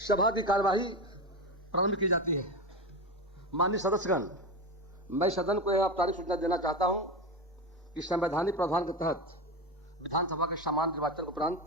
सभा की कार्यवाही प्रारंभ की जाती है। माननीय सदस्यगण, मैं सदन को यह औपचारिक सूचना देना चाहता हूं कि संवैधानिक प्रावधान के तहत विधानसभा के सामान्य निर्वाचन उपरांत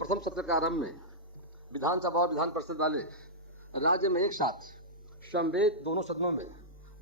प्रथम सत्र के आरंभ में विधानसभा और विधान परिषद वाले राज्य में एक साथ समवेत दोनों सदनों में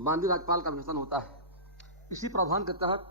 माननीय राज्यपाल का अभिभाषण होता है। इसी प्रावधान के तहत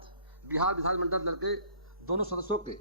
बिहार विधानमंडल दल के दोनों सदस्यों के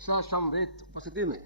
समवेत उपस्थिति में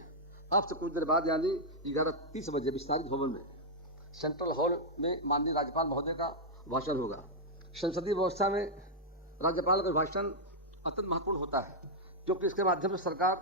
अब से कुछ देर बाद यानी 11:30 बजे विस्तारित भवन में सेंट्रल हॉल में माननीय राज्यपाल महोदय का भाषण होगा। संसदीय व्यवस्था में राज्यपाल का भाषण अत्यंत महत्वपूर्ण होता है, क्योंकि इसके माध्यम से सरकार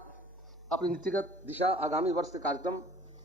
अपनी नीतिगत दिशा, आगामी वर्ष के कार्यक्रम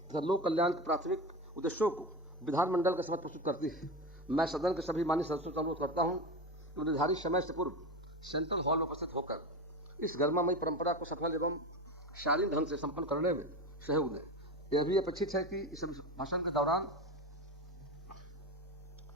तथा लोक कल्याण के प्राथमिक उद्देश्यों को विधानमंडल के समक्ष प्रस्तुत करती है। मैं सदन के सभी माननीय सदस्यों से अनुरोध करता हूं कि निर्धारित समय से पूर्व सेंट्रल हॉल में उपस्थित होकर इस गर्मामयी परंपरा को सफल एवं शालीन ढंग से संपन्न करने में सहयोग दें। यह भी अपेक्षित है कि इस भाषण के दौरान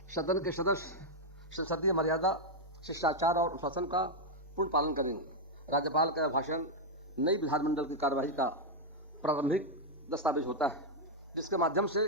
सदन के सदस्य संसदीय मर्यादा, शिष्टाचार और अनुशासन का पूर्ण पालन करेंगे। राज्यपाल का भाषण नई विधानमंडल की कार्यवाही का प्रारंभिक दस्तावेज होता है, जिसके माध्यम से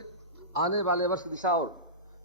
आने वाले वर्ष की दिशा और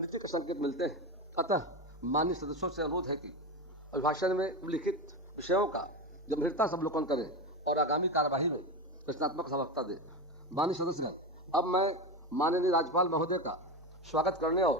नीति के संकेत मिलते हैं। अतः माननीय सदस्यों से अनुरोध है कि अभिभाषण में उल्लिखित विषयों का गंभीरता से अवलोकन करें और आगामी कार्यवाही में रचनात्मक सहभागिता दें। माननीय सदस्यगण, अब मैं माननीय राज्यपाल महोदय का स्वागत करने और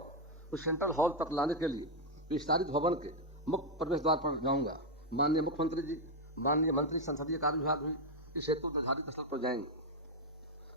उस सेंट्रल हॉल तक लाने के लिए विस्तारित भवन के मुख्य प्रवेश द्वार पर जाऊंगा। माननीय मुख्यमंत्री जी, माननीय मंत्री संसदीय कार्य विभाग भी इस हेतु निर्धारित स्थल पर जाएंगे।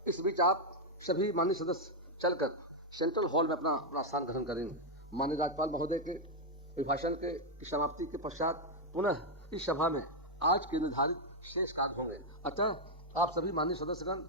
इस बीच आप सभी माननीय सदस्य चलकर सेंट्रल हॉल में अपना स्थान ग्रहण करेंगे। माननीय राज्यपाल महोदय के अभिभाषण की समाप्ति के पश्चात पुनः इस सभा में आज के निर्धारित शेष कार्य होंगे। अतः आप सभी माननीय सदस्यगण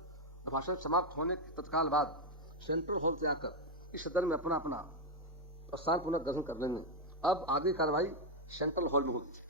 भाषण समाप्त होने के तत्काल बाद सेंट्रल हॉल से आकर इस सदन में अपना स्थान पुनः ग्रहण कर लेंगे। अब आगे कार्रवाई सेंट्रल हॉल में होगी।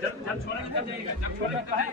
जब छोड़ेंगे तब जाइएगा, जब छोड़ेंगे तो है।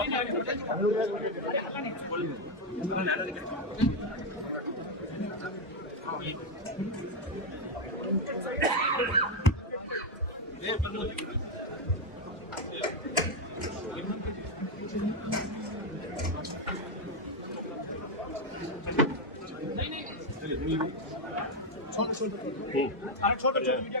छोड़ मीडिया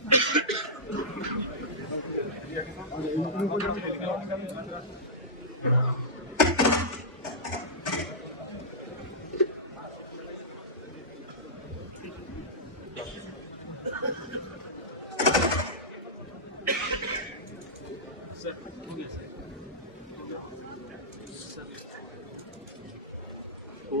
को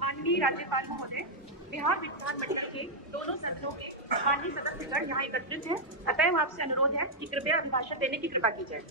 माननीय राज्यपाल महोदय, बिहार विधानमंडल के दोनों सदनों के माननीय सदस्यगण यहाँ एकत्रित हैं। अतः आपसे अनुरोध है कि कृपया अभिभाषण देने की कृपा की जाए।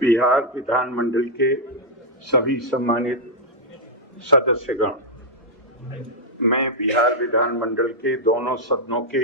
बिहार बिहार विधानमंडल के सभी सम्मानित सदस्यगण, मैं बिहार विधानमंडल के दोनों सदनों के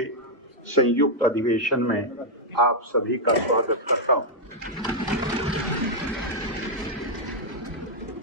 संयुक्त अधिवेशन में आप सभी का स्वागत करता हूं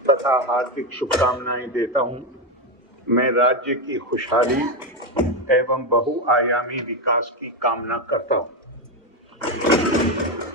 तथा हार्दिक शुभकामनाएं देता हूं। मैं राज्य की खुशहाली एवं बहुआयामी विकास की कामना करता हूं।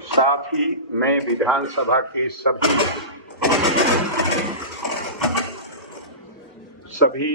साथ ही मैं विधानसभा के सभी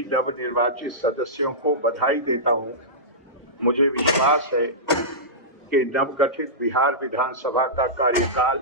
नवनिर्वाचित सदस्यों को बधाई देता हूं। मुझे विश्वास है कि नवगठित बिहार विधानसभा का कार्यकाल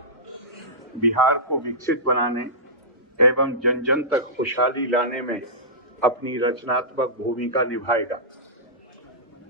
बिहार को विकसित बनाने एवं जन जन तक खुशहाली लाने में अपनी रचनात्मक भूमिका निभाएगा।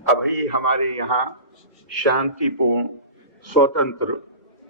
अभी हमारे यहाँ शांतिपूर्ण, स्वतंत्र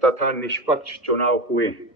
तथा निष्पक्ष चुनाव हुए हैं।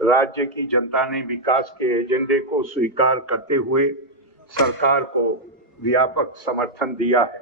राज्य की जनता ने विकास के एजेंडे को स्वीकार करते हुए सरकार को व्यापक समर्थन दिया है।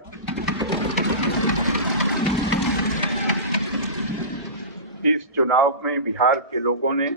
इस चुनाव में बिहार के लोगों ने,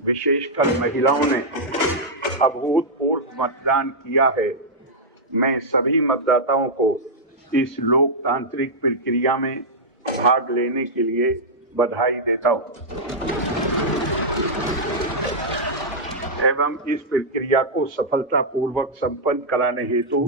विशेषकर महिलाओं ने अभूतपूर्व मतदान किया है। मैं सभी मतदाताओं को इस लोकतांत्रिक प्रक्रिया में भाग लेने के लिए बधाई देता हूं एवं इस प्रक्रिया को सफलतापूर्वक संपन्न कराने हेतु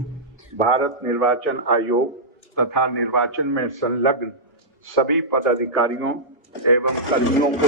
भारत निर्वाचन आयोग तथा निर्वाचन में संलग्न सभी पदाधिकारियों एवं कर्मियों को भी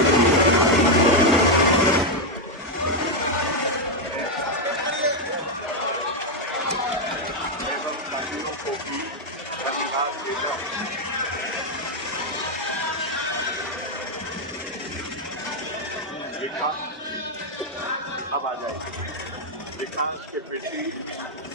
धन्यवाद देता हूं। अब आ जाए विकास के प्रति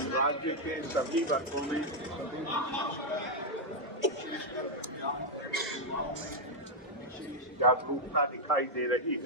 राज्य के सभी वर्गों में जागरूकता दिखाई दे रही है।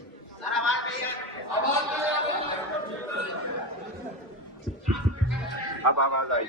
अब आवाज आई,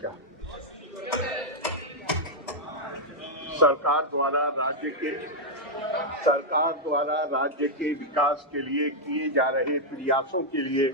क्या सरकार द्वारा राज्य के विकास के लिए किए जा रहे प्रयासों के लिए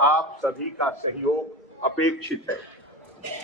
आप सभी का सहयोग अपेक्षित है।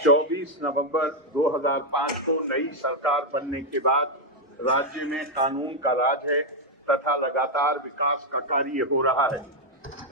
24 नवंबर 2005 को नई सरकार बनने के बाद राज्य में कानून का राज है तथा लगातार विकास का कार्य हो रहा है।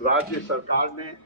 राज्य सरकार ने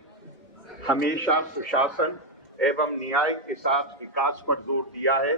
हमेशा सुशासन एवं न्याय के साथ विकास पर जोर दिया है,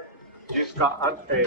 जिसका अर्थ है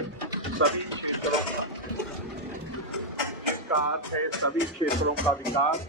सभी क्षेत्रों का विकास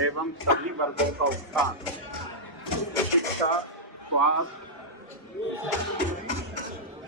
एवं सभी वर्गों का उत्थान।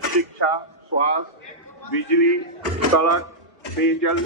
शिक्षा, स्वास्थ्य, बिजली, सड़क, पेयजल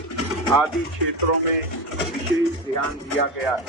आदि क्षेत्रों में विशेष ध्यान दिया गया है।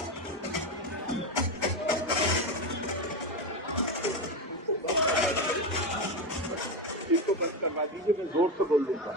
इसको बंद करवा दीजिए, मैं जोर से बोल लूंगा।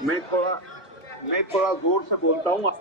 मैं थोड़ा जोर से बोलता हूँ।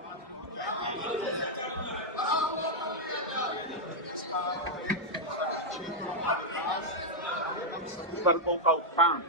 वर्गों का उत्थान।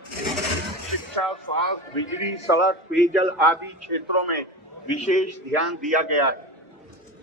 शिक्षा, स्वास्थ्य, बिजली, सड़क, पेयजल आदि क्षेत्रों में विशेष ध्यान दिया गया है।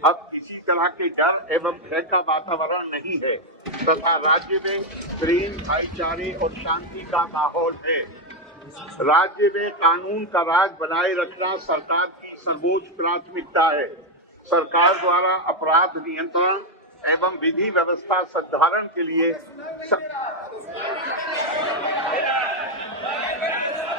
अब किसी तरह के डर एवं भय का वातावरण नहीं है तथा राज्य में प्रेम, भाईचारे और शांति का माहौल है। राज्य में कानून का राज बनाए रखना सरकार की सर्वोच्च प्राथमिकता है। सरकार द्वारा अपराध नियंत्रण एवं विधि व्यवस्था संधारण के लिए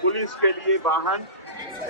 पुलिस के लिए वाहन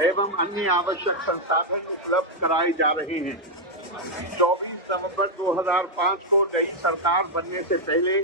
एवं अन्य आवश्यक संसाधन उपलब्ध कराए जा रहे हैं। 24 नवंबर 2005 को नई सरकार बनने से पहले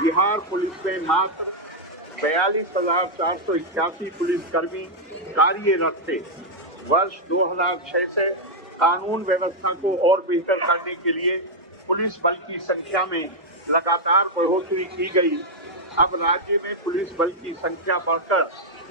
बिहार पुलिस में मात्र 42,481 पुलिसकर्मी कार्यरत थे। वर्ष 2006 से कानून व्यवस्था को और बेहतर करने के लिए पुलिस बल की संख्या में लगातार बढ़ोतरी की गई। अब राज्य में पुलिस बल की संख्या बढ़कर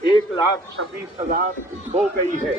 1,26,000 हो गई है।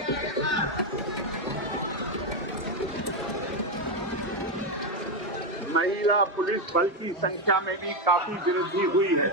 महिला पुलिस बल की संख्या में भी काफी वृद्धि हुई है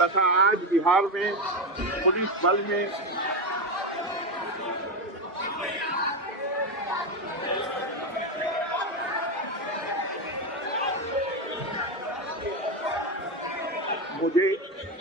तथा आज बिहार में पुलिस बल में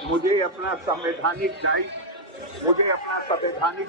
मुझे अपना संवैधानिक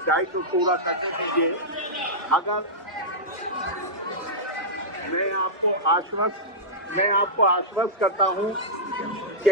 दायित्व पूरा करने दीजिए। अगर मैं आपको आश्वस्त करता हूं कि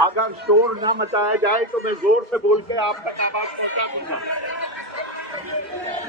अगर शोर न मचाया जाए तो मैं जोर से बोल के आप तक आवाज पहुंचा दूंगा।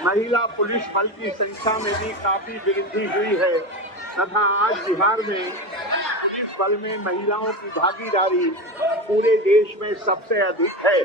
महिला पुलिस बल की संख्या में भी काफी वृद्धि हुई है तथा आज बिहार में पुलिस बल में महिलाओं की भागीदारी पूरे देश में सबसे अधिक है।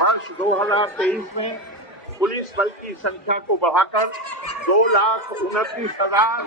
वर्ष 2023 में पुलिस बल की संख्या को बढ़ाकर 2,29,000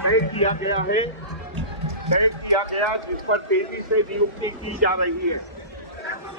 तय किया गया, जिस पर तेजी से नियुक्ति की जा रही है।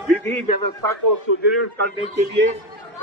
विधि व्यवस्था को सुदृढ़ करने के लिए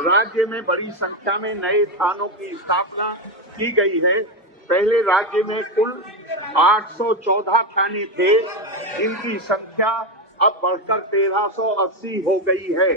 राज्य में बड़ी संख्या में नए थानों की स्थापना की गई है। पहले राज्य में कुल 814 थाने थे, इनकी संख्या अब बढ़कर 1380 हो गई है।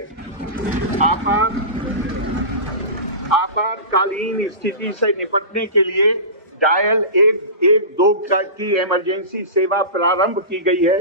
आपातकालीन स्थिति से निपटने के लिए डायल 112 की इमरजेंसी सेवा प्रारंभ की गई है।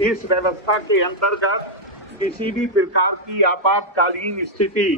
इस व्यवस्था के अंतर्गत किसी भी प्रकार की आपातकालीन स्थिति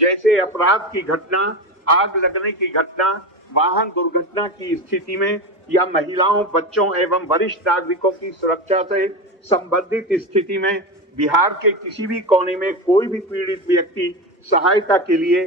जैसे अपराध की घटना, आग लगने की घटना, वाहन दुर्घटना की स्थिति में या महिलाओं, बच्चों एवं वरिष्ठ नागरिकों की सुरक्षा से संबंधित स्थिति में बिहार के किसी भी कोने में कोई भी पीड़ित व्यक्ति सहायता के लिए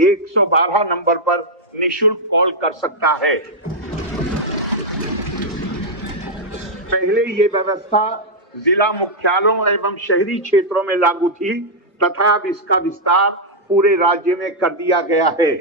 112 नंबर पर निःशुल्क कॉल कर सकता है। पहले ये व्यवस्था जिला मुख्यालयों एवं शहरी क्षेत्रों में लागू थी तथा अब इसका विस्तार पूरे राज्य में कर दिया गया है।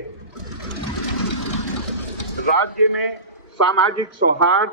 राज्य में सामाजिक सौहार्द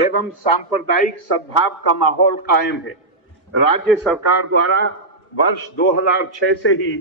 एवं सांप्रदायिक सद्भाव का माहौल कायम है। राज्य सरकार द्वारा वर्ष 2006 से ही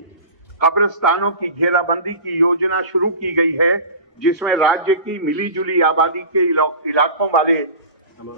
कब्रिस्तानों की घेराबंदी की योजना शुरू की गई है, जिसमें राज्य की मिली-जुली आबादी के इलाकों वाले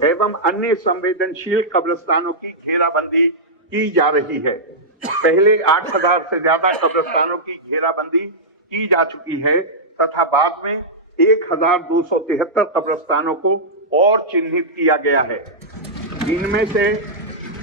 एवं अन्य संवेदनशील कब्रिस्तानों की घेराबंदी की जा रही है। पहले 8,000 से ज्यादा कब्रिस्तानों की घेराबंदी की जा चुकी है तथा बाद में 1,273 कब्रिस्तानों को और चिन्हित किया गया है। इनमें से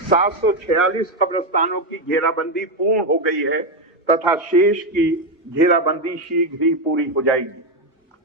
746 कब्रिस्तानों की घेराबंदी पूर्ण हो गई है तथा शेष की घेराबंदी शीघ्र ही पूरी हो जाएगी।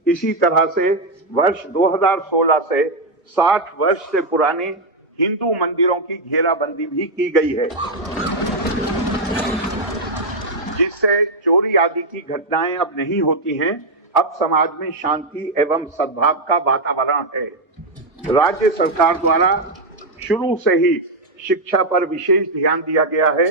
इसी तरह से वर्ष 2016 से 60 वर्ष से पुराने हिंदू मंदिरों की घेराबंदी भी की गई है, जिससे चोरी आदि की घटनाएं अब नहीं होती हैं। अब समाज में शांति एवं सद्भाव का वातावरण है। राज्य सरकार द्वारा शुरू से ही शिक्षा पर विशेष ध्यान दिया गया है।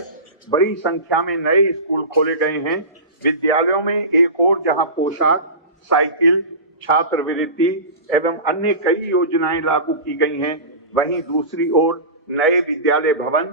बड़ी संख्या में नए स्कूल खोले गए हैं। विद्यालयों में एक और जहां पोशाक, साइकिल, छात्रवृत्ति एवं अन्य कई योजनाएं लागू की गई हैं, वहीं दूसरी ओर नए विद्यालय भवन,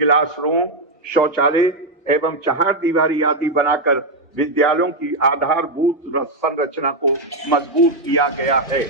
क्लासरूम, शौचालय एवं चहारदीवारी आदि बनाकर विद्यालयों की आधारभूत संरचना को मजबूत किया गया है।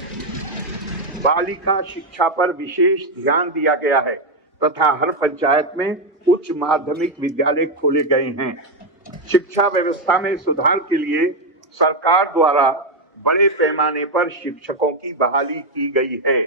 बालिका शिक्षा पर विशेष ध्यान दिया गया है तथा हर पंचायत में उच्च माध्यमिक विद्यालय खोले गए हैं। शिक्षा व्यवस्था में सुधार के लिए सरकार द्वारा बड़े पैमाने पर शिक्षकों की बहाली की गई है।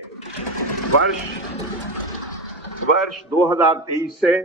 वर्ष 2023 से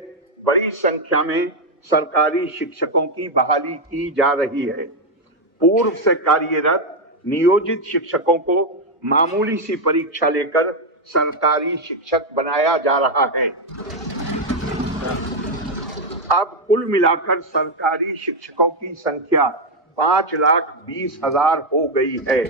बड़ी संख्या में सरकारी शिक्षकों की बहाली की जा रही है। पूर्व से कार्यरत नियोजित शिक्षकों को मामूली सी परीक्षा लेकर सरकारी शिक्षक बनाया जा रहा है। अब कुल मिलाकर सरकारी शिक्षकों की संख्या 5,20,000 हो गई है।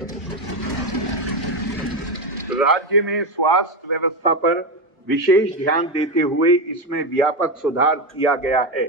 राज्य में स्वास्थ्य व्यवस्था पर विशेष ध्यान देते हुए इसमें व्यापक सुधार किया गया है।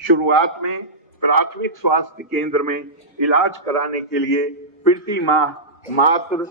शुरुआत में प्राथमिक स्वास्थ्य केंद्र में इलाज कराने के लिए प्रति माह मात्र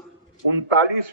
39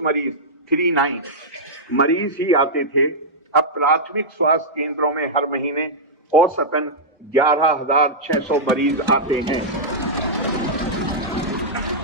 मरीज ही आते थे। अब प्राथमिक स्वास्थ्य केंद्रों में हर महीने औसतन 11,600 मरीज आते हैं।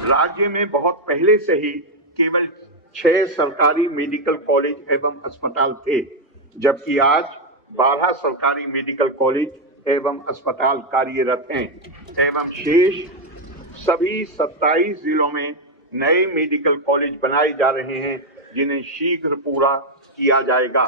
राज्य में बहुत पहले से ही केवल 6 सरकारी मेडिकल कॉलेज एवं अस्पताल थे, जबकि आज 12 सरकारी मेडिकल कॉलेज एवं अस्पताल कार्यरत हैं एवं शेष सभी 27 जिलों में नए मेडिकल कॉलेज बनाए जा रहे हैं, जिन्हें शीघ्र पूरा किया जाएगा।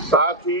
साथ ही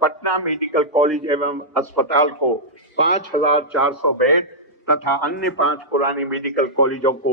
पटना मेडिकल कॉलेज एवं अस्पताल को 5,400 बेड तथा अन्य 5 पुराने मेडिकल कॉलेजों को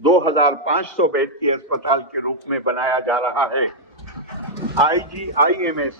2,500 बेड के अस्पताल के रूप में बनाया जा रहा है। IGIMS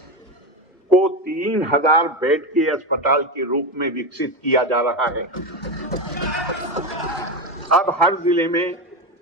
को 3,000 बेड के अस्पताल के रूप में विकसित किया जा रहा है। अब हर जिले में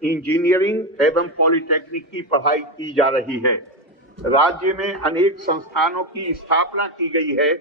इंजीनियरिंग एवं पॉलिटेक्निक की पढ़ाई की जा रही है। राज्य में अनेक संस्थानों की स्थापना की गई है,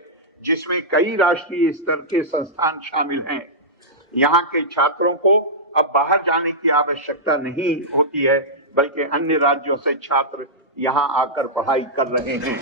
जिसमें कई राष्ट्रीय स्तर के संस्थान शामिल हैं। यहाँ के छात्रों को अब बाहर जाने की आवश्यकता नहीं होती है, बल्कि अन्य राज्यों से छात्र यहाँ आकर पढ़ाई कर रहे हैं।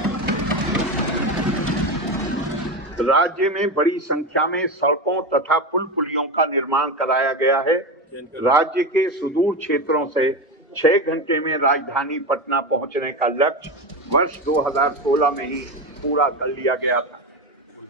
राज्य में बड़ी संख्या में सड़कों तथा पुल पुलियों का निर्माण कराया गया है। राज्य के सुदूर क्षेत्रों से 6 घंटे में राजधानी पटना पहुंचने का लक्ष्य वर्ष 2016 में ही पूरा कर लिया गया था।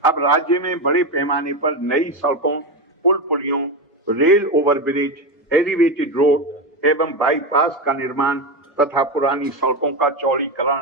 अब राज्य में बड़े पैमाने पर नई सड़कों, पुल पुलियों, रेल ओवरब्रिज, एलिवेटेड रोड एवं बाईपास का निर्माण तथा पुरानी सड़कों का चौड़ीकरण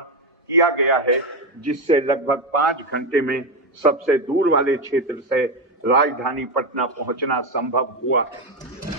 किया गया है, जिससे लगभग 5 घंटे में सबसे दूर वाले क्षेत्र से राजधानी पटना पहुंचना संभव हुआ।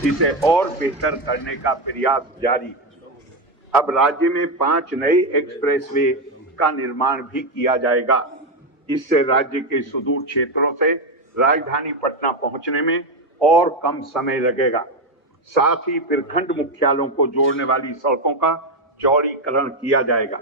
इसे और बेहतर करने का प्रयास जारी है। अब राज्य में 5 नए एक्सप्रेसवे का निर्माण भी किया जाएगा। इससे राज्य के सुदूर क्षेत्रों से राजधानी पटना पहुंचने में और कम समय लगेगा। साथ ही प्रखंड मुख्यालयों को जोड़ने वाली सड़कों का चौड़ीकरण किया जाएगा।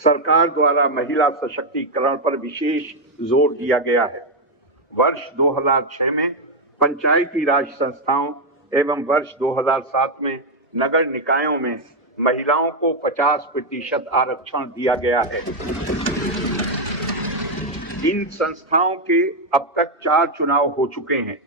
सरकार द्वारा महिला सशक्तिकरण पर विशेष जोर दिया गया है। वर्ष 2006 में पंचायती राज संस्थाओं एवं वर्ष 2007 में नगर निकायों में महिलाओं को 50% आरक्षण दिया गया है। इन संस्थाओं के अब तक 4 चुनाव हो चुके हैं।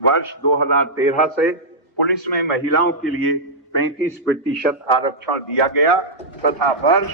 वर्ष 2013 से पुलिस में महिलाओं के लिए 35% आरक्षण दिया गया तथा वर्ष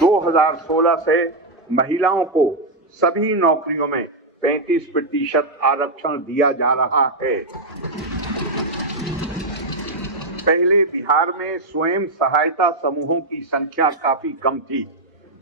2016 से महिलाओं को सभी नौकरियों में 35% आरक्षण दिया जा रहा है। पहले बिहार में स्वयं सहायता समूहों की संख्या काफी कम थी।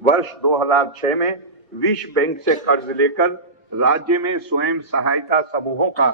वर्ष 2006 में विश्व बैंक से कर्ज लेकर राज्य में स्वयं सहायता समूहों का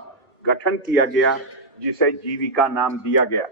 गठन किया गया, जिसे जीविका नाम दिया गया।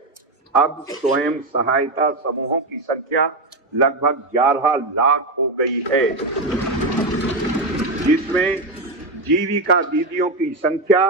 अब स्वयं सहायता समूहों की संख्या लगभग 11 लाख हो गई है, जिसमें जीविका दीदियों की संख्या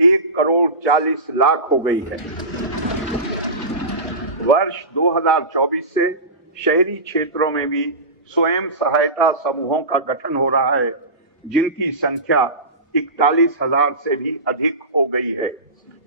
1,40,00,000 हो गई है। वर्ष 2024 से शहरी क्षेत्रों में भी स्वयं सहायता समूहों का गठन हो रहा है, जिनकी संख्या 41,000 से भी अधिक हो गई है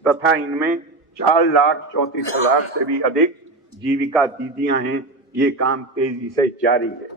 तथा इनमें 4,34,000 से भी अधिक जीविका दीदियां हैं। ये काम तेजी से जारी है।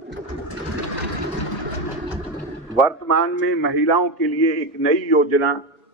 वर्तमान में महिलाओं के लिए एक नई योजना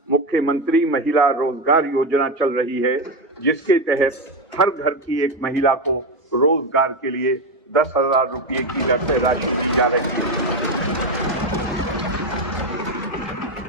मुख्यमंत्री महिला रोजगार योजना चल रही है, जिसके तहत हर घर की एक महिला को रोजगार के लिए 10,000 रुपये की दर से राशि दी जा रही है।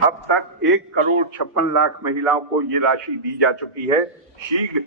अब तक 1,56,00,000 महिलाओं को ये राशि दी जा चुकी है। शीघ्र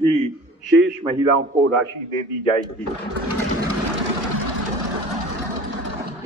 ही शेष महिलाओं को राशि दे दी जाएगी।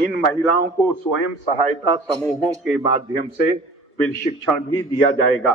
इन महिलाओं को स्वयं सहायता समूहों के माध्यम से प्रशिक्षण भी दिया जाएगा।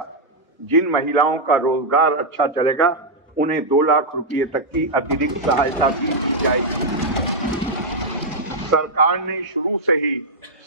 जिन महिलाओं का रोजगार अच्छा चलेगा, उन्हें 2 लाख रुपये तक की अतिरिक्त सहायता भी दी जाएगी। सरकार ने शुरू से ही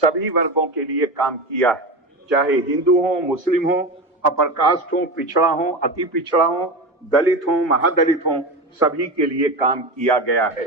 सभी वर्गों के लिए काम किया है, चाहे हिंदू हो, मुस्लिम हो, अपर कास्ट हो, पिछड़ा हो, अति पिछड़ा हो, दलित हो, महादलित हो, सभी के लिए काम किया गया है।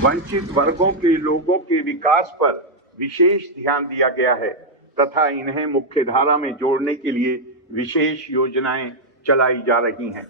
वंचित वर्गों के लोगों के विकास पर विशेष ध्यान दिया गया है तथा इन्हें मुख्यधारा में जोड़ने के लिए विशेष योजनाएं चलाई जा रही हैं।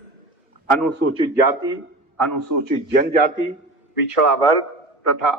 अनुसूचित जाति, अनुसूचित जनजाति, पिछड़ा वर्ग तथा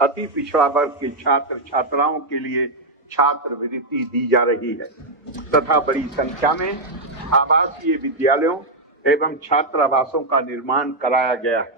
अति पिछड़ा वर्ग के छात्र छात्राओं के लिए छात्रवृत्ति दी जा रही है तथा बड़ी संख्या में आवासीय विद्यालयों एवं छात्रावासों का निर्माण कराया गया है।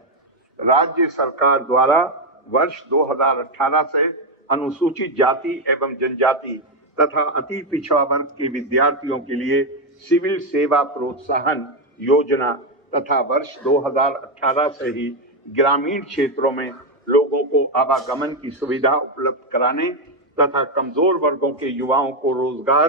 राज्य सरकार द्वारा वर्ष 2018 से अनुसूचित जाति एवं जनजाति तथा अति पिछड़ा वर्ग के विद्यार्थियों के लिए सिविल सेवा प्रोत्साहन योजना तथा वर्ष 2018 से ही ग्रामीण क्षेत्रों में लोगों को आवागमन की सुविधा उपलब्ध कराने तथा कमजोर वर्गों के युवाओं को रोजगार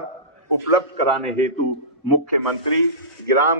उपलब्ध कराने हेतु मुख्यमंत्री ग्राम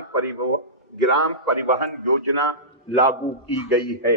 परिवहन योजना लागू की गई है।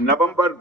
नवंबर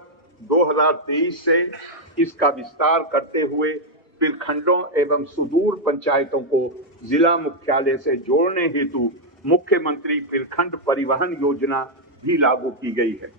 2023 से इसका विस्तार करते हुए प्रखंडों एवं सुदूर पंचायतों को जिला मुख्यालय से जोड़ने हेतु मुख्यमंत्री प्रखंड परिवहन योजना भी लागू की गई है।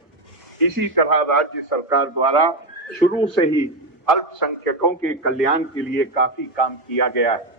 इसी तरह राज्य सरकार द्वारा शुरू से ही अल्पसंख्यकों के कल्याण के लिए काफी काम किया गया है।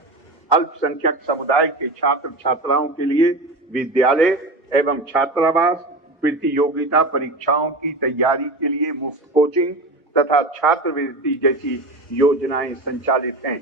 अल्पसंख्यक समुदाय के छात्र छात्राओं के लिए विद्यालय एवं छात्रावास, प्रतियोगिता परीक्षाओं की तैयारी के लिए मुफ्त कोचिंग तथा छात्रवृत्ति जैसी योजनाएं संचालित हैं।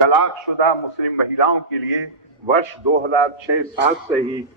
तलाकशुदा मुस्लिम महिलाओं के लिए वर्ष 2006-7 से ही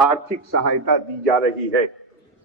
आर्थिक सहायता दी जा रही है।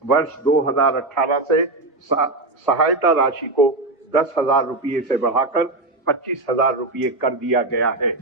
वर्ष 2018 से सहायता राशि को 10,000 रुपये से बढ़ाकर 25,000 रुपये कर दिया गया है।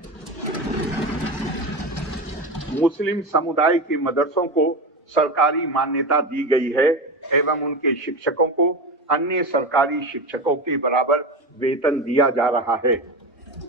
मुस्लिम समुदाय के मदरसों को सरकारी मान्यता दी गई है एवं उनके शिक्षकों को अन्य सरकारी शिक्षकों के बराबर वेतन दिया जा रहा है।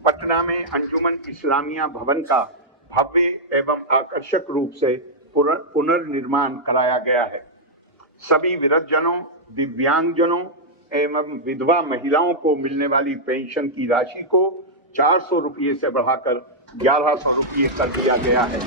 पटना में अंजुमन इस्लामिया भवन का भव्य एवं आकर्षक रूप से पुनर्निर्माण कराया गया है। सभी वृद्धजनों, दिव्यांगजनों एवं विधवा महिलाओं को मिलने वाली पेंशन की राशि को 400 रुपये से बढ़ाकर 1100 रुपये कर दिया गया है।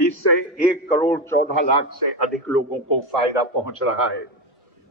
इससे 1,14,00,000 से अधिक लोगों को फायदा पहुंच रहा है।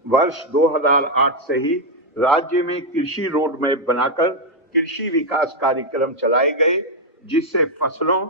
वर्ष 2008 से ही राज्य में कृषि रोड मैप बनाकर कृषि विकास कार्यक्रम चलाए गए, जिससे फसलों,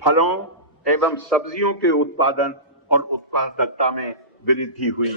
फलों एवं सब्जियों के उत्पादन और उत्पादकता में वृद्धि हुई।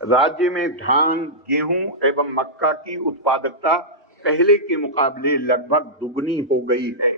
राज्य में धान, गेहूं एवं मक्का की उत्पादकता पहले के मुकाबले लगभग दुगनी हो गई है।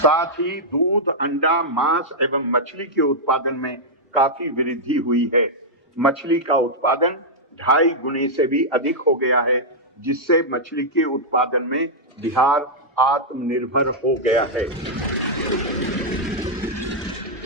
साथ ही दूध, अंडा, मांस एवं मछली के उत्पादन में काफी वृद्धि हुई है। मछली का उत्पादन 2.5 गुने से भी अधिक हो गया है, जिससे मछली के उत्पादन में बिहार आत्मनिर्भर हो गया है।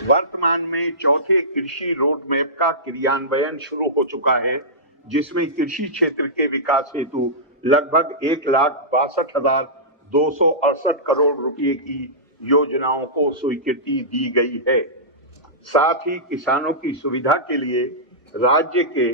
वर्तमान में चौथे कृषि रोड मैप का क्रियान्वयन शुरू हो चुका है, जिसमें कृषि क्षेत्र के विकास हेतु लगभग 1,62,268 करोड़ रुपए की योजनाओं को स्वीकृति दी गई है। साथ ही किसानों की सुविधा के लिए राज्य के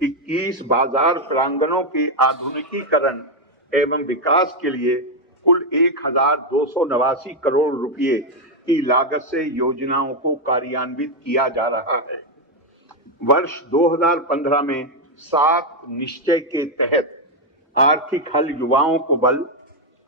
21 बाजार प्रांगणों के आधुनिकीकरण एवं विकास के लिए कुल 1,289 करोड़ रुपए की लागत से योजनाओं को कार्यान्वित किया जा रहा है। वर्ष 2015 में 7 निश्चय के तहत आर्थिक हल, युवाओं को बल,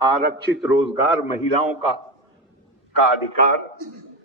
आरक्षित रोजगार, महिलाओं का अधिकार,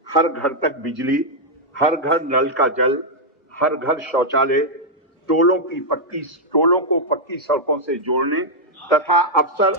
हर घर तक बिजली, हर घर नल का जल, हर घर शौचालय, टोलों को पक्की सड़कों से जोड़ने तथा अवसर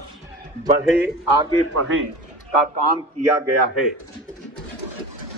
बढ़े आगे बढ़ें का काम किया गया है।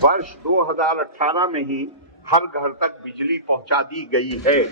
वर्ष 2018 में ही हर घर तक बिजली पहुंचा दी गई है।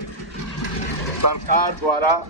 सरकार द्वारा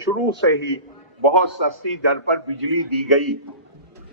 शुरू से ही बहुत सस्ती दर पर बिजली दी गई।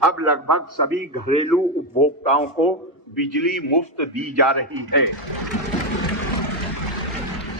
अब लगभग सभी घरेलू उपभोक्ताओं को बिजली मुफ्त दी जा रही है।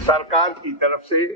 सरकार की तरफ से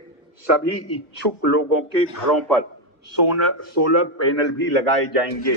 सभी इच्छुक लोगों के घरों पर सोलर पैनल भी लगाए जाएंगे।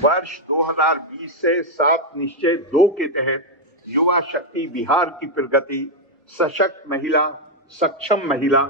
वर्ष 2020 से 7 निश्चय 2 के तहत युवा शक्ति बिहार की प्रगति, सशक्त महिला, सक्षम महिला,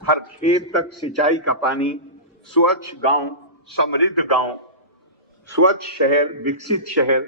हर खेत तक सिंचाई का पानी, स्वच्छ गांव, समृद्ध गांव, स्वच्छ शहर, विकसित शहर,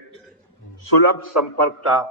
सुलभ संपर्कता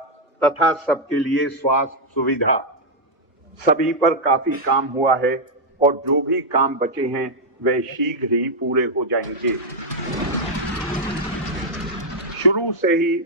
तथा सबके लिए स्वास्थ्य सुविधा, सभी पर काफी काम हुआ है और जो भी काम बचे हैं वे शीघ्र ही पूरे हो जाएंगे। से ही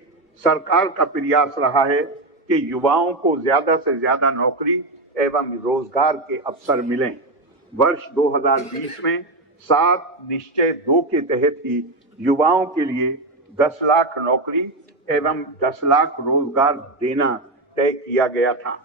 सरकार का प्रयास रहा है कि युवाओं को ज्यादा से ज्यादा नौकरी एवं रोजगार के अवसर मिलें। वर्ष 2020 में 7 निश्चय 2 के तहत ही युवाओं के लिए 10 लाख नौकरी एवं 10 लाख रोजगार देना तय किया गया था।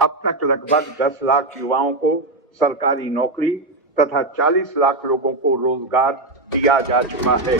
अब तक लगभग 10 लाख युवाओं को सरकारी नौकरी तथा 40 लाख लोगों को रोजगार दिया जा चुका है।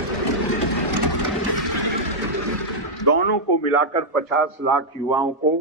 दोनों को मिलाकर 50 लाख युवाओं को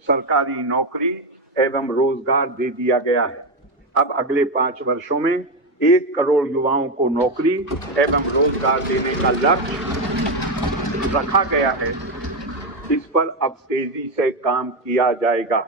सरकारी नौकरी एवं रोजगार दे दिया गया है। अब अगले 5 वर्षों में 1 करोड़ युवाओं को नौकरी एवं रोजगार देने का लक्ष्य रखा गया है। इस पर अब तेजी से काम किया जाएगा।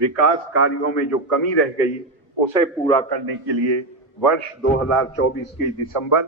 विकास कार्यों में जो कमी रह गई उसे पूरा करने के लिए वर्ष 2024 की दिसंबर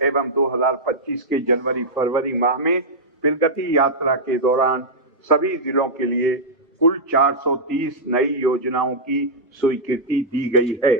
एवं 2025 के जनवरी-फरवरी माह में प्रगति यात्रा के दौरान सभी जिलों के लिए कुल 430 नई योजनाओं की स्वीकृति दी गई है।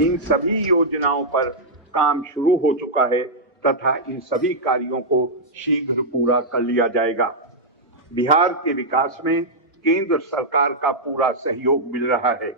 इन सभी योजनाओं पर काम शुरू हो चुका है तथा इन सभी कार्यों को शीघ्र पूरा कर लिया जाएगा। बिहार के विकास में केंद्र सरकार का पूरा सहयोग मिल रहा है।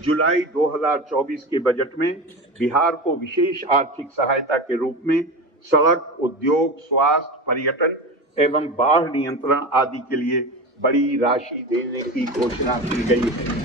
जुलाई 2024 के बजट में बिहार को विशेष आर्थिक सहायता के रूप में सड़क, उद्योग, स्वास्थ्य, पर्यटन एवं बाढ़ नियंत्रण आदि के लिए बड़ी राशि देने की घोषणा की गई है।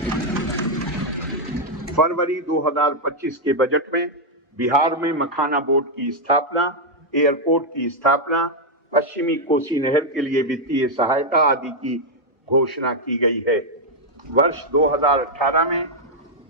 फरवरी 2025 के बजट में बिहार में मखाना बोर्ड की स्थापना, एयरपोर्ट की स्थापना, पश्चिमी कोसी नहर के लिए वित्तीय सहायता आदि की घोषणा की गई है। वर्ष 2018 में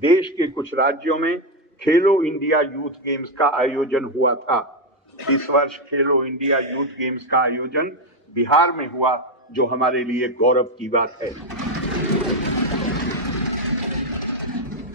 देश के कुछ राज्यों में खेलो इंडिया यूथ गेम्स का आयोजन हुआ था। इस वर्ष खेलो इंडिया यूथ गेम्स का आयोजन बिहार में हुआ, जो हमारे लिए गौरव की बात है।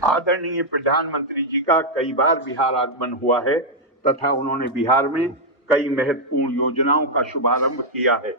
आदरणीय प्रधानमंत्री जी का कई बार बिहार आगमन हुआ है तथा उन्होंने बिहार में कई महत्वपूर्ण योजनाओं का शुभारंभ किया है,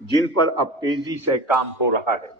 जिन पर अब तेजी से काम हो रहा है।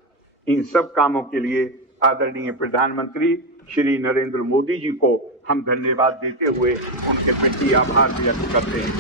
इन सब कामों के लिए आदरणीय प्रधानमंत्री श्री नरेंद्र मोदी जी को हम धन्यवाद देते हुए उनके प्रति आभार व्यक्त करते हैं।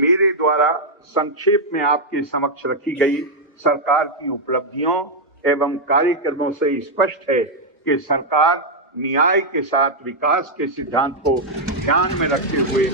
मेरे द्वारा संक्षेप में आपके समक्ष रखी गई सरकार की उपलब्धियों एवं कार्यक्रमों से स्पष्ट है कि सरकार न्याय के साथ विकास के सिद्धांत को ध्यान में रखते हुए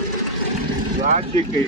राज्य के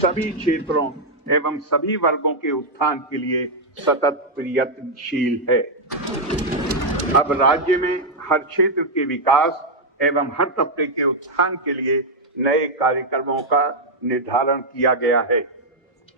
सभी क्षेत्रों एवं सभी वर्गों के उत्थान के लिए सतत प्रयत्नशील है। अब राज्य में हर क्षेत्र के विकास एवं हर तबके के उत्थान के लिए नए कार्यक्रमों का निर्धारण किया गया है।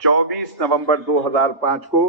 24 नवंबर 2005 को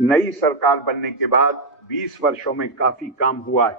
नई सरकार बनने के बाद 20 वर्षों में काफी काम हुआ है।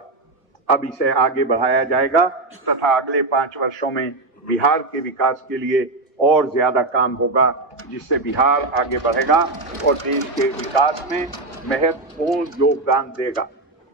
अब इसे आगे बढ़ाया जाएगा तथा अगले 5 वर्षों में बिहार के विकास के लिए और ज्यादा काम होगा, जिससे बिहार आगे बढ़ेगा और देश के विकास में महत्वपूर्ण योगदान देगा।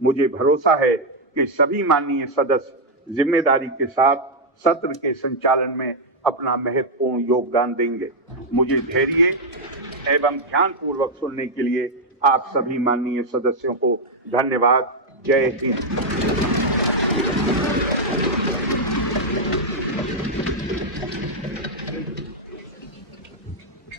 मुझे भरोसा है कि सभी माननीय सदस्य जिम्मेदारी के साथ सत्र के संचालन में अपना महत्वपूर्ण योगदान देंगे। मुझे धैर्य एवं ध्यानपूर्वक सुनने के लिए आप सभी माननीय सदस्यों को धन्यवाद। जय हिंद।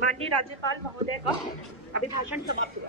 माननीय राज्यपाल महोदय का अभिभाषण समाप्त हुआ।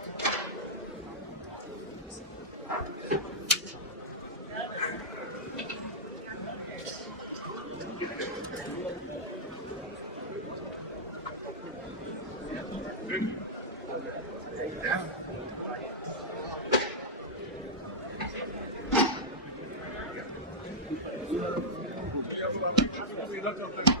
इधर चलते हैं।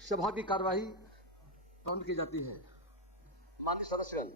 सभा की कार्यवाही प्रारंभ की जाती है। माननीय सदस्यगण,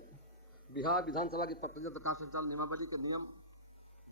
बिहार विधानसभा की प्रक्रिया तथा संचालन नियमावली के नियम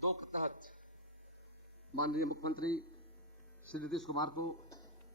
2 के तहत माननीय मुख्यमंत्री श्री नीतीश कुमार को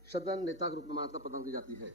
सदन नेता के रूप में मान्यता प्रदान की जाती है।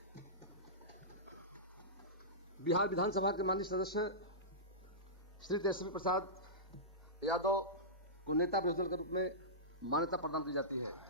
बिहार विधानसभा के माननीय सदस्य श्री तेजस्वी प्रसाद यादव को नेता विरोधी दल के रूप में मान्यता प्रदान की जाती है।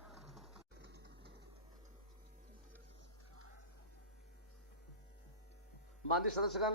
माननीय सदस्यगण,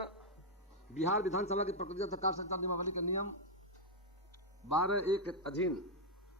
बिहार विधानसभा की प्रक्रिया तथा कार्य संचालन नियमावली के नियम 12(1) के अधीन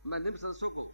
मैं निम्न सदस्यों को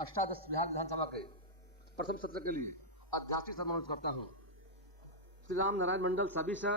अष्टादश बिहार विधानसभा के प्रथम सत्र के लिए अध्यादेश सम्मानित करता हूं। श्री राम नारायण मंडल सभी से,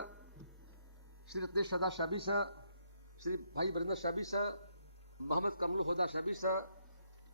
श्री रत्नेश सदा सभी से, श्री भाई वरिंदर सभी से, मोहम्मद कमल होदा सभी से,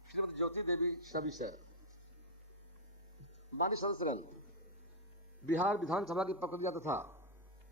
श्रीमती ज्योति देवी सभी से। माननीय सदस्यगण, बिहार विधानसभा की प्रक्रिया तथा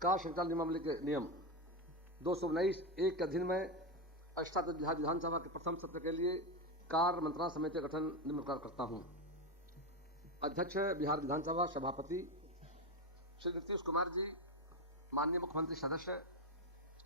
कार्य संचालन नियमावली के नियम 219(1) के अधीन में अष्टादश बिहार विधानसभा के प्रथम सत्र के लिए कार्य मंत्रणा समिति का गठन निम्न प्रकार करता हूं। अध्यक्ष बिहार विधानसभा सभापति श्री नीतीश कुमार जी, माननीय मुख्यमंत्री सदस्य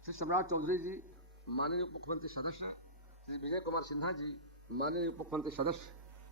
श्री सम्राट चौधरी जी, माननीय उप मुख्यमंत्री सदस्य श्री विजय कुमार सिन्हा जी, माननीय उप मुख्यमंत्री सदस्य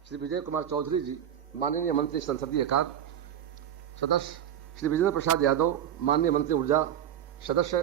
श्री विजय कुमार चौधरी जी, माननीय मंत्री संसदीय कार्य सदस्य श्री विजेंद्र प्रसाद यादव, माननीय मंत्री ऊर्जा सदस्य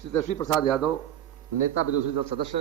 श्री तेजस्वी प्रसाद यादव, नेता विरोधी दल सदस्य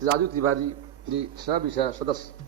श्री राजू तिवारी जी विषय सदस्य,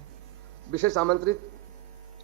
विशेष आमंत्रित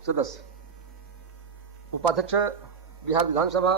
सदस्य उपाध्यक्ष बिहार विधानसभा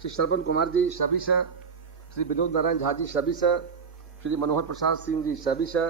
श्री श्रवण कुमार जी सभी से, श्री विनोद नारायण झा जी सभी से, श्री मनोहर प्रसाद सिंह जी सभी से,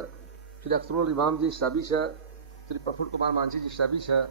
श्री अख्तरुल इमाम जी सभी से, श्री प्रफुल्ल कुमार मांझी जी सभी से,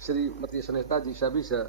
श्रीमती सनेता जी सभी से,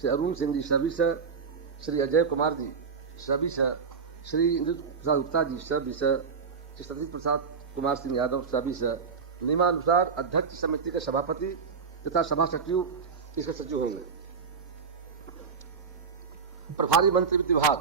श्री अरुण सिंह जी सभी से, श्री अजय कुमार जी सभी से, श्री इंद्रजीत प्रसाद गुप्ता जी सभी से, श्री सतीश प्रसाद कुमार सिंह यादव सभी से। नियमानुसार अध्यक्ष समिति के सभापति तथा सभा सचिव इसके सचिव होंगे। प्रभारी मंत्री वित्त विभाग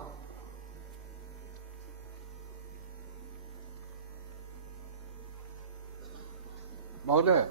महोदय,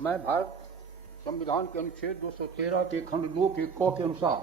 मैं भारत संविधान के अनुच्छेद 213 के खंड 2 के क के अनुसार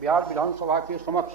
बिहार विधानसभा के समक्ष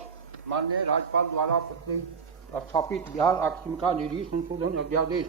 माननीय राज्यपाल द्वारा स्थापित बिहार आकस्मिका निधि संशोधन अध्यादेश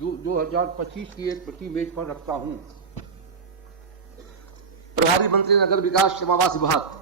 2025 की एक प्रति मेज पर रखता हूं। प्रभारी मंत्री नगर विकास एवं आवास विभाग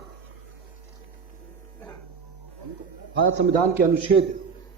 भारत संविधान के अनुच्छेद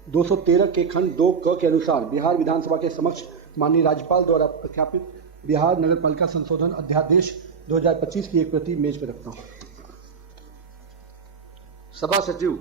213 के खंड 2 क के अनुसार बिहार विधानसभा के समक्ष माननीय राज्यपाल द्वारा प्रख्यापित बिहार नगर पालिका संशोधन अध्यादेश 2025 की एक प्रति मेज पर रखता हूं। सभा सचिव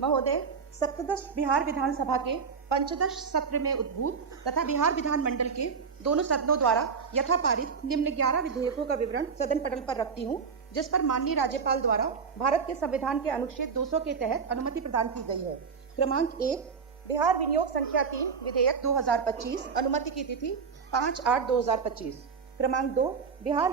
महोदय, सप्तदश बिहार विधानसभा के पंचदश सत्र में उद्भूत तथा बिहार विधानमंडल के दोनों सदनों द्वारा यथापारित निम्न 11 विधेयकों का विवरण सदन पटल पर रखती हूं, जिस पर माननीय राज्यपाल द्वारा भारत के संविधान के अनुच्छेद 200 के तहत अनुमति प्रदान की गई है। क्रमांक 1, बिहार विनियोग संख्या 3 विधेयक 2025, अनुमति की तिथि 5/8/2025। क्रमांक 2, बिहार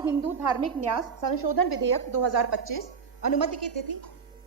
हिंदू धार्मिक न्यास संशोधन विधेयक 2025, अनुमति की तिथि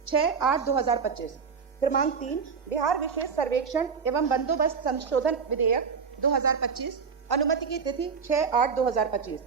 6/8/2025। क्रमांक 3, बिहार विशेष सर्वेक्षण एवं बंदोबस्त संशोधन विधेयक 2025, अनुमति की तिथि 6/8/2025।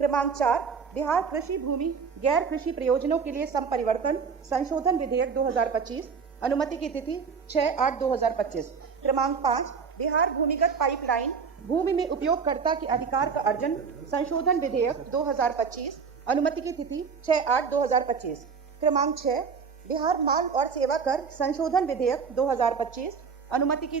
क्रमांक 4, बिहार कृषि भूमि गैर कृषि प्रयोजनों के लिए संपरिवर्तन संशोधन विधेयक 2025, अनुमति की तिथि 6/8/2025। क्रमांक 5, बिहार भूमिगत पाइपलाइन भूमि में उपयोगकर्ता के अधिकार का अर्जन संशोधन विधेयक 2025, अनुमति की तिथि 6/8/2025। क्रमांक 6, बिहार माल और सेवा कर संशोधन विधेयक 2025, अनुमति की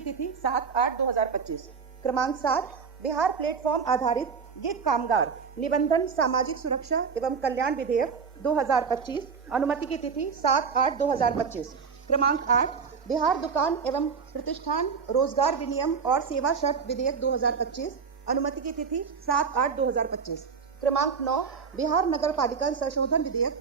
तिथि 7/8/2025। क्रमांक 7, बिहार प्लेटफॉर्म आधारित गिग कामगार निबंधन सामाजिक सुरक्षा एवं कल्याण विधेयक 2025, अनुमति की तिथि 7/8/2025। क्रमांक 8, बिहार दुकान एवं प्रतिष्ठान रोजगार विनियम और सेवा शर्त विधेयक 2025, अनुमति की तिथि 7/8/2025। क्रमांक 9, बिहार नगर पालिका संशोधन विधेयक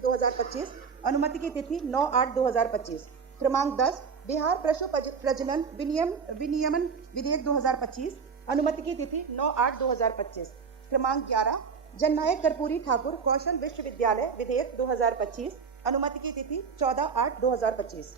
2025, अनुमति की तिथि 9/8/2025। क्रमांक 10, बिहार पशु प्रजनन विनियमन विधेयक 2025, अनुमति की तिथि 9/8/2025। क्रमांक 11, जननायक कर्पूरी ठाकुर कौशल विश्वविद्यालय विधेयक 2025, अनुमति की तिथि 14/8/2025।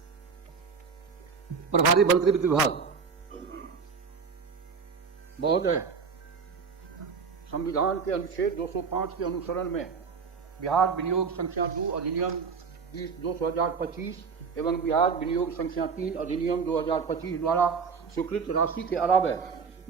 प्रभारी मंत्री वित्त विभाग। महोदय, संविधान के अनुच्छेद 205 के अनुसरण में बिहार विनियोग संख्या 2 अधिनियम 2025 एवं बिहार विनियोग संख्या 3 अधिनियम 2025 द्वारा स्वीकृत राशि के अलावा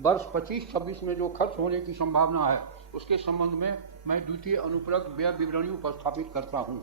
वर्ष 25-26 में जो खर्च होने की संभावना है उसके संबंध में मैं द्वितीय अनुपूरक व्यय विवरणी उपस्थापित करता हूं।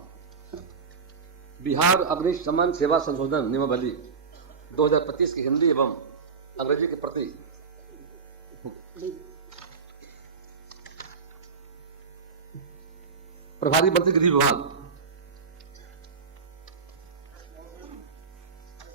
बिहार अग्निशमन सेवा संशोधन नियमावली 2025 की हिंदी एवं अंग्रेजी की प्रति प्रभारी मंत्री गृह विभाग।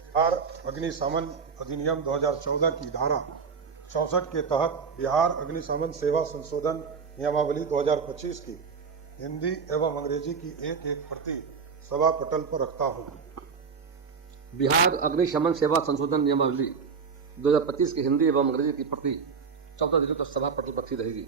बिहार अग्निशमन अधिनियम 2014 की धारा 64 के तहत बिहार अग्निशमन सेवा संशोधन नियमावली 2025 की हिंदी एवं अंग्रेजी की एक प्रति सभा पटल पर रखता हूं। बिहार अग्निशमन सेवा संशोधन नियमावली 2025 की हिंदी एवं अंग्रेजी की प्रति 14 दिनों तक सभा पटल पर रखी रहेगी।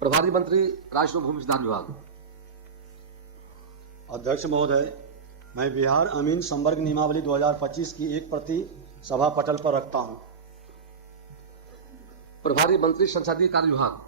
प्रभारी मंत्री राजस्व भूमि सुधार विभाग। अध्यक्ष महोदय, मैं बिहार अमीन संवर्ग नियमावली 2025 की एक प्रति सभा पटल पर रखता हूं। प्रभारी मंत्री संसदीय कार्य विभाग।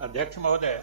अध्यक्ष महोदय,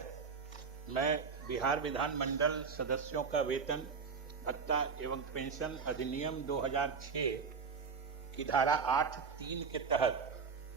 मैं बिहार विधानमंडल सदस्यों का वेतन भत्ता एवं पेंशन अधिनियम 2006 की धारा 8(3) के तहत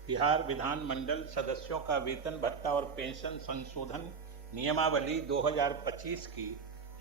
बिहार विधानमंडल सदस्यों का वेतन भत्ता और पेंशन संशोधन नियमावली 2025 की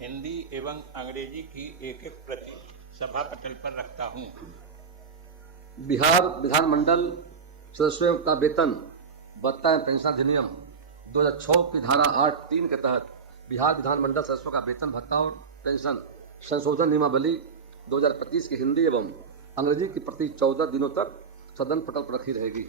हिंदी एवं अंग्रेजी की एक प्रति सभा पटल पर रखता हूं। बिहार विधानमंडल सदस्यों का वेतन भत्ता एवं पेंशन अधिनियम 2006 की धारा 8(3) के तहत बिहार विधानमंडल सदस्यों का वेतन भत्ता और पेंशन संशोधन नियमावली 2025 की हिंदी एवं अंग्रेजी की प्रति 14 दिनों तक सदन पटल पर रखी रहेगी।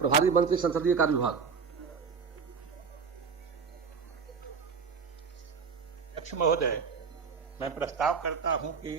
प्रभारी मंत्री संसदीय कार्य विभाग। अध्यक्ष महोदय, मैं प्रस्ताव करता हूं कि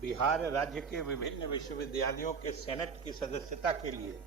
बिहार राज्य के विभिन्न विश्वविद्यालयों के सेनेट की सदस्यता के लिए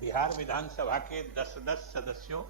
बिहार विधानसभा के 10-10 सदस्यों,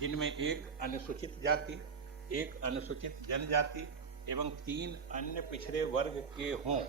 जिनमें एक अनुसूचित जाति, एक अनुसूचित जनजाति एवं 3 अन्य पिछड़े वर्ग के हों।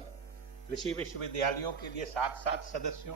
कृषि विश्वविद्यालयों के लिए 7-7 सदस्यों,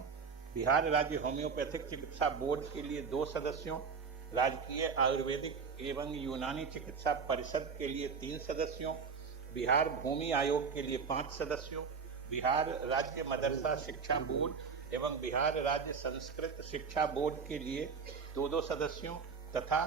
बिहार राज्य होम्योपैथिक चिकित्सा बोर्ड के लिए 2 सदस्यों, राजकीय आयुर्वेदिक एवं यूनानी चिकित्सा परिषद के लिए 3 सदस्यों, बिहार भूमि आयोग के लिए 5 सदस्यों, बिहार राज्य मदरसा शिक्षा बोर्ड एवं बिहार राज्य संस्कृत शिक्षा बोर्ड के लिए 2-2 सदस्यों तथा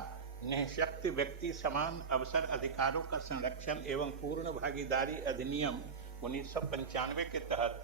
निःशक्त व्यक्ति समान अवसर अधिकारों का संरक्षण एवं पूर्ण भागीदारी अधिनियम 1995 के तहत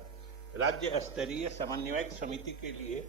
राज्य स्तरीय समन्वयक समिति के लिए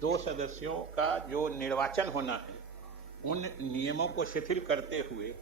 2 सदस्यों का जो निर्वाचन होना है, उन नियमों को शिथिल करते हुए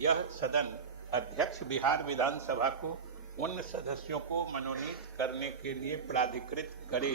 यह सदन अध्यक्ष बिहार विधानसभा को उन सदस्यों को मनोनीत करने के लिए प्राधिकृत करे।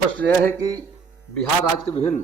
प्रश्न यह है कि बिहार राज्य के विभिन्न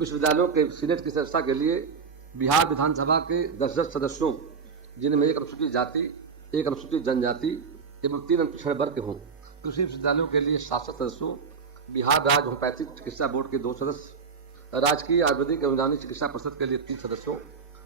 विश्वविद्यालयों के सीनेट की सदस्यता के लिए बिहार विधानसभा के 10-10 सदस्यों, जिनमें एक अनुसूचित जाति, एक अनुसूचित जनजाति एवं 3 पिछड़े वर्ग के हों। कृषि विश्वविद्यालयों के लिए 7 सदस्यों, बिहार राज्य होम्योपैथिक चिकित्सा बोर्ड के 2 सदस्य, राजकीय आयुर्वेदिक एवं यूनानी चिकित्सा परिषद के लिए 3 सदस्यों,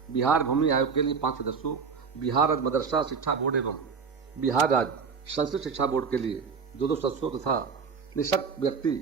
बिहार भूमि आयोग के लिए 5 सदस्यों, बिहार राज्य मदरसा शिक्षा बोर्ड एवं बिहार राज्य संस्कृत शिक्षा बोर्ड के लिए 2 सदस्यों तथा निःशक्त व्यक्ति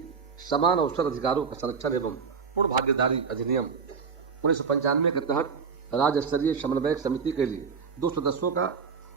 समान अवसर अधिकारों का संरक्षण एवं पूर्ण भागीदारी अधिनियम 1995 के तहत राज्य स्तरीय समन्वयक समिति के लिए 2 सदस्यों का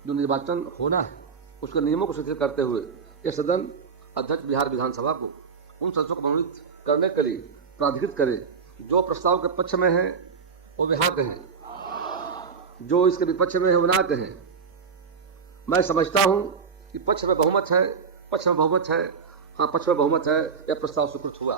जो निर्वाचन होना है उसके नियमों को शिथिल करते हुए यह सदन अध्यक्ष बिहार विधानसभा को उन सदस्यों को मनोनीत करने के लिए प्राधिकृत करे जो प्रस्ताव के पक्ष में है वो हाँ कहें, जो इसके विपक्ष में है वो ना कहें। मैं समझता हूं कि पक्ष में बहुमत है, पक्ष में बहुमत है, हाँ पक्ष में बहुमत है, यह प्रस्ताव स्वीकृत हुआ।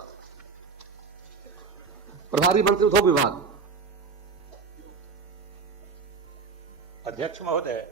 प्रभारी मंत्री उद्योग विभाग। अध्यक्ष महोदय,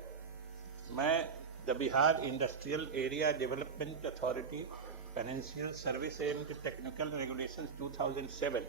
मैं the Bihar industrial area development authority financial service and technical regulations 2007,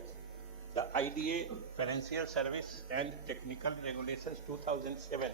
the IDA financial service and technical regulations 2007,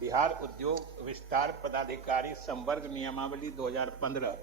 Bihar उद्योग विस्तार पदाधिकारी संवर्ग नियमावली 2015,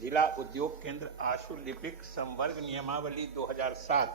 जिला उद्योग केंद्र आशु लिपिक संवर्ग नियमावली 2007,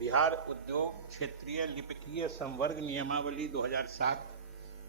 बिहार उद्योग क्षेत्रीय लिपिकीय संवर्ग नियमावली 2007,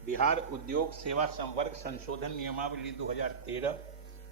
बिहार उद्योग सेवा संवर्ग संशोधन नियमावली 2013,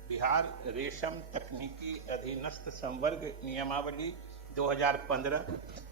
बिहार रेशम तकनीकी अधीनस्थ संवर्ग नियमावली 2015,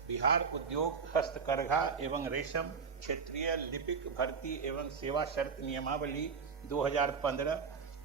बिहार उद्योग हस्तकरघा एवं रेशम क्षेत्रीय लिपिक भर्ती एवं सेवा शर्त नियमावली 2015,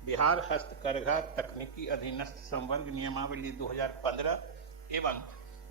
बिहार हस्तकरघा तकनीकी अधीनस्थ संवर्ग नियमावली 2015 एवं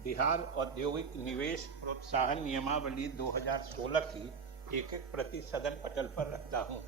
बिहार औद्योगिक निवेश प्रोत्साहन नियमावली 2016 की एक प्रति सदन पटल पर रखता हूं।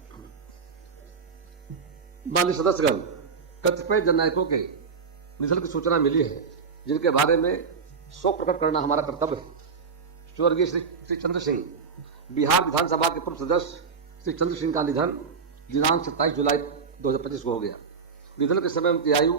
माननीय सदस्यगण, कतिपय जननायकों के निधन की सूचना मिली है जिनके बारे में शोक प्रकट करना हमारा कर्तव्य है। स्वर्गीय श्री चंद्र सिंह, बिहार विधानसभा के पूर्व सदस्य श्री चंद्र सिंह का निधन दिनांक 27 जुलाई 2025 को हो गया। निधन के समय उनकी आयु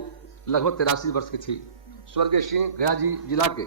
लगभग 83 वर्ष की थी। स्वर्गीय सिंह गया जिला के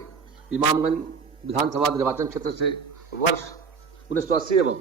इमामगंज विधानसभा निर्वाचन क्षेत्र से वर्ष 1980 एवं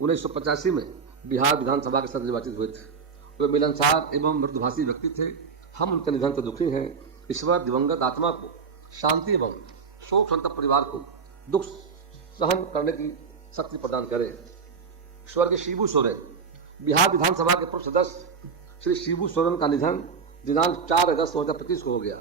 1985 में बिहार विधानसभा के सदस्य निर्वाचित हुए थे। वे मिलनसार एवं मृदुभाषी व्यक्ति थे। हम उनके निधन से दुखी हैं। ईश्वर दिवंगत आत्मा को शांति एवं शोक संतप्त परिवार को दुख सहन करने की शक्ति प्रदान करे। स्वर्गीय शिबू सोरेन, बिहार विधानसभा के पूर्व सदस्य श्री शिबू सोरेन का निधन दिनांक 4 अगस्त 2025 को हो गया।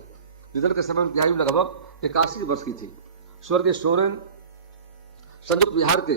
निधन के समय उनकी आयु लगभग 81 वर्ष की थी। स्वर्गीय सोरेन संयुक्त बिहार के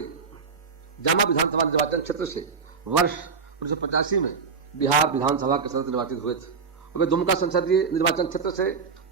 जामा विधानसभा निर्वाचन क्षेत्र से वर्ष 1985 में बिहार विधानसभा के सदस्य निर्वाचित हुए थे। वे दुमका संसदीय निर्वाचन क्षेत्र से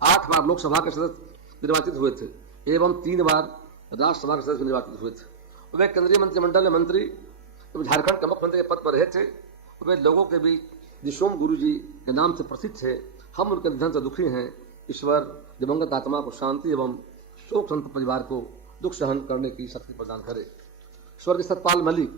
8 बार लोकसभा के सदस्य निर्वाचित हुए थे एवं 3 बार राज्यसभा के सदस्य निर्वाचित हुए थे। वे केंद्रीय मंत्रिमंडल में मंत्री एवं झारखंड के मुख्यमंत्री के पद पर रहे थे। वे लोगों के बीच निशोम गुरु जी के नाम से प्रसिद्ध थे। हम उनके निधन से दुखी हैं। ईश्वर दिवंगत आत्मा को शांति एवं शोक संतप्त परिवार को दुख सहन करने की शक्ति प्रदान करे। स्वर्गीय सतपाल मलिक,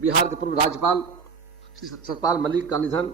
बिहार के पूर्व राज्यपाल श्री सतपाल मलिक का निधन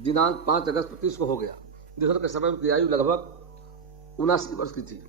दिनांक 5 अगस्त 2025 को हो गया। निधन के समय उनकी आयु लगभग 79 वर्ष की थी।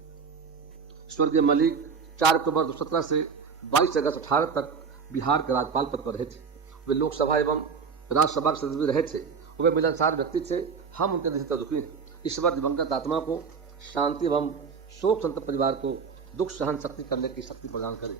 स्वर्गीय मलिक 4 अक्टूबर 2017 से 22 अगस्त 2018 तक बिहार के राज्यपाल पद पर रहे थे। वे लोकसभा एवं राज्यसभा के सदस्य भी रहे थे। वे मिलनसार व्यक्ति थे। हम उनके निधन से दुखी हैं। ईश्वर दिवंगत आत्मा को शांति एवं शोक संतप्त परिवार को दुख सहन शक्ति करने की शक्ति प्रदान करे।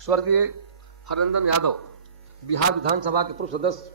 स्वर्गीय हरिनंदन यादव, बिहार विधानसभा के पूर्व सदस्य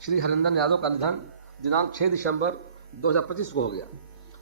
श्री हरिनंदन यादव का निधन दिनांक 6 दिसंबर 2025 को हो गया।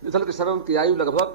निधन के समय उनकी आयु लगभग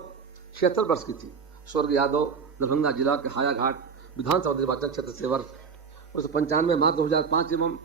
76 वर्ष की थी। स्वर्गीय यादव दरभंगा जिला के हायाघाट विधानसभा निर्वाचन क्षेत्र से वर्ष 1995 मार्च 2005 एवं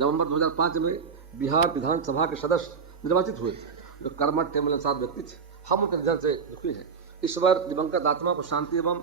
नवंबर 2005 में बिहार विधानसभा के सदस्य निर्वाचित हुए थे। वे कर्मठ मिलनसार व्यक्ति थे। हम उनके निधन से दुखी हैं। ईश्वर दिवंगत आत्मा को शांति एवं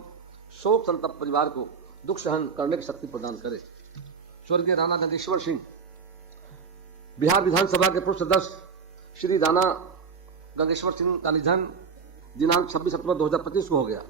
शोक संतप्त परिवार को दुख सहन करने की शक्ति प्रदान करे। स्वर्गीय राणा गंगेश्वर सिंह, बिहार विधानसभा के पूर्व सदस्य श्री राणा गंगेश्वर सिंह का निधन दिनांक 26 अक्टूबर 2025 को हो गया।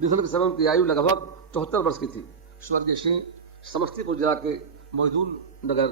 निधन के समय उनकी आयु लगभग 74 वर्ष की थी। स्वर्गीय सिंह समस्तीपुर जिला के मोहिदुल नगर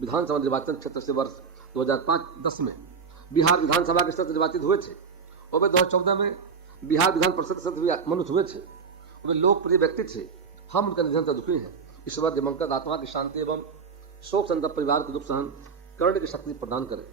विधानसभा निर्वाचन क्षेत्र से वर्ष 2005-10 में बिहार विधानसभा के सदस्य निर्वाचित हुए थे और वे 2014 में बिहार विधान परिषद सदस्य भी मनोनीत हुए थे। वे लोकप्रिय व्यक्ति थे। हम उनके निधन से दुखी हैं। ईश्वर दिवंगत आत्मा की शांति एवं शोक संतप्त परिवार को दुख सहन करने की शक्ति प्रदान करें।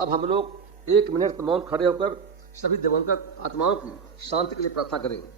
अब हम लोग 1 मिनट मौन खड़े होकर सभी दिवंगत आत्माओं की शांति के लिए प्रार्थना करेंगे।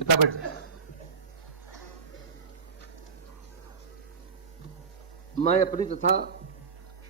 कृपया बैठ जाए। मैं अपनी तथा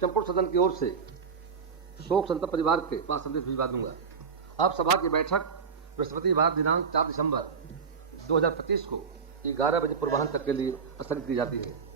संपूर्ण सदन की ओर से शोक संतप्त परिवार के पास संदेश भिजवा दूंगा। अब सभा की बैठक बृहस्पतिवार दिनांक 4 दिसंबर 2025 को 11 बजे पूर्वाह्न तक के लिए स्थगित की जाती है।